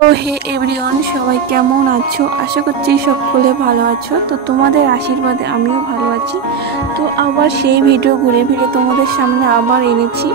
তো হে এভরিওয়ান, সবাই কেমন আছো? আশা করছি সকলে ভালো আছো। তো তোমাদের আশীর্বাদে আমিও ভালো আছি। তো আবার সেই ভিডিও ঘুরে ফিরে তোমাদের সামনে আবার এনেছি।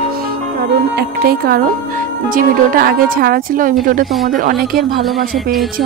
একটাই কারণ, যে ভিডিওটা আগে ছাড়া ছিল ওই ভিডিওটা তোমাদের অনেকের ভালোবাসা পেয়েছি,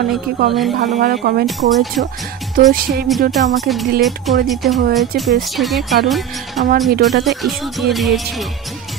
অনেকে ভালো ভালো কমেন্ট করেছো। তো সেই ভিডিওটা আমাকে ডিলিট করে দিতে হয়েছে পেজ থেকে, কারণ আমার ভিডিওটাতে ইস্যু দিয়ে দিয়েছিল।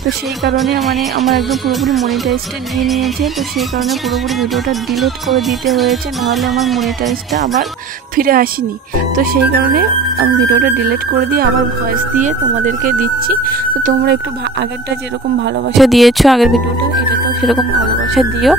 তো সেই কারণে আমার একদম পুরোপুরি মনিটাইজটা নিয়ে নিয়েছে। তো সেই কারণে পুরোপুরি ভিডিওটা ডিলিট করে দিতে হয়েছে, নাহলে আমার মনিটাইজটা আবার ফিরে আসেনি। তো সেই কারণে আমি ভিডিওটা ডিলিট করে দিয়ে আবার ভয়েস দিয়ে তোমাদেরকে দিচ্ছি। তো তোমরা একটু আগেরটা যেরকম ভালোবাসা দিয়েছো, আগের ভিডিওটা, এটাতেও সেরকম ভালোবাসা দিও,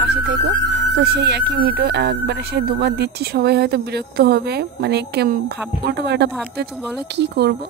পাশে থেকো। তো সেই একই ভিডিও একবারে সেই দুবার দিচ্ছি, সবাই হয়তো বিরক্ত হবে, উল্টো পাল্টা ভাববে। তো বলো কী করব,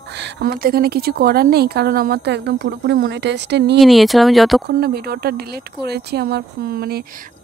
আমার তো এখানে কিছু করার নেই, কারণ আমার তো একদম পুরোপুরি মনিটাইজটা নিয়ে নিয়েছিল। আমি যতক্ষণ না ভিডিওটা ডিলিট করেছি আমার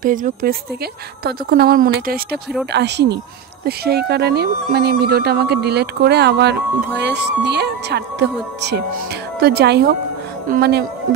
ফেসবুক পেজ থেকে, ততক্ষণ আমার মনিটাইজটা ফেরত আসেনি। তো সেই কারণে ভিডিওটা আমাকে ডিলিট করে আবার ভয়েস দিয়ে ছাড়তে হচ্ছে। তো যাই হোক,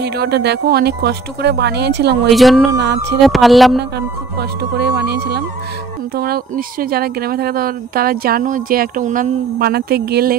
ভিডিওটা দেখো, অনেক কষ্ট করে বানিয়েছিলাম, ওই জন্য না ছেড়ে পারলাম না, কারণ খুব কষ্ট করে বানিয়েছিলাম। তোমরা নিশ্চয়ই যারা গ্রামে থাকে তারা জানো যে একটা উনান বানাতে গেলে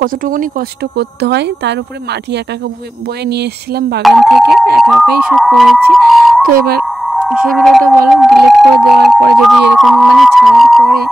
কতটুকুনি কষ্ট করতে হয়। তার উপরে মাটি একা একা বয়ে নিয়ে এসেছিলাম বাগান থেকে, একা একাই সব করেছি। তো এবার সেই ভিডিওটা বলো, ডিলিট করে দেওয়ার পরে যদি এরকম ছাড়ার পরে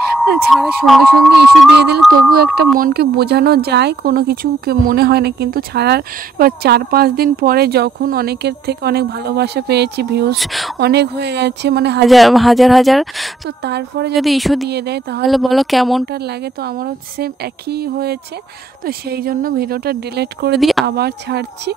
ছাড়ার সঙ্গে সঙ্গে ইস্যু দিয়ে দিলে তবু একটা মনকে বোঝানো যায়, কোনো কিছু মনে হয় না। কিন্তু ছাড়ার এবার 4-5 দিন পরে যখন অনেকের থেকে অনেক ভালোবাসা পেয়েছি, ভিউজ অনেক হয়ে গেছে, হাজার হাজার, তো তারপরে যদি ইস্যু দিয়ে দেয় তাহলে বলো কেমনটা লাগে। তো আমারও সেম একই হয়েছে। তো সেই জন্য ভিডিওটা ডিলিট করে দিয়ে আবার ছাড়ছি।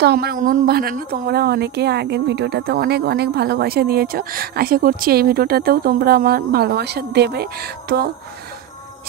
তো আমার উনুন বানানো তোমরা অনেকে আগের ভিডিওটাতে অনেক অনেক ভালোবাসা দিয়েছো, আশা করছি এই ভিডিওটাতেও তোমরা আমার ভালোবাসা দেবে। তো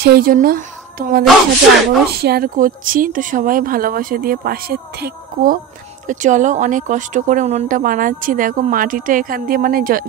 সেই জন্য তোমাদের সাথে আবারও শেয়ার করছি। তো সবাই ভালোবাসা দিয়ে পাশে থেকো। তো চলো, অনেক কষ্ট করে উনুনটা বানাচ্ছি। দেখো মাটিটা এখান দিয়ে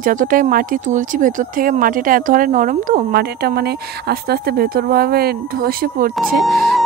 যতটাই মাটি তুলছি, ভেতর থেকে মাটিটা এত হারে নরম, তো মাটিটা আস্তে আস্তে ভেতরভাবে ধসে পড়ছে।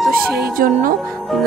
তো সেই জন্য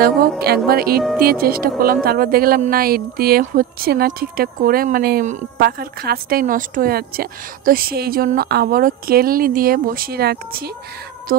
দেখো, একবার ইট দিয়ে চেষ্টা করলাম, তারপর দেখলাম না, ইট দিয়ে হচ্ছে না ঠিকঠাক করে, পাখার খাঁজটাই নষ্ট হয়ে যাচ্ছে। তো সেই জন্য আবারও কেল্লি দিয়ে বসিয়ে রাখছি। তো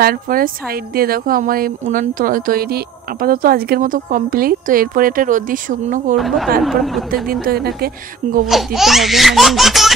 তারপরে সাইড দিয়ে দেখো আমার এই উনান তৈরি আপাতত আজকের মতো কমপ্লিট। তো এরপর এটা রোদি শুকনো করবো, তারপর প্রত্যেক দিন তো এটাকে গোবর দিতে হবে,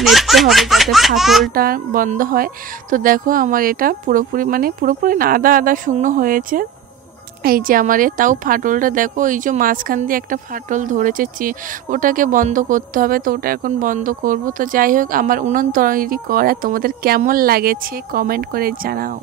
লেপতে হবে যাতে ফাটলটা বন্ধ হয়। তো দেখো আমার এটা পুরোপুরি না, আদা আদা শুকনো হয়েছে। এই যে আমার তাও ফাটলটা দেখো, ওই যে মাঝখান দিয়ে একটা ফাটল ধরেছে, ওটাকে বন্ধ করতে হবে। তো ওটা এখন বন্ধ করব। তো যাই হোক, আমার উনুন তৈরি করা তোমাদের কেমন লাগেছে কমেন্ট করে জানাও।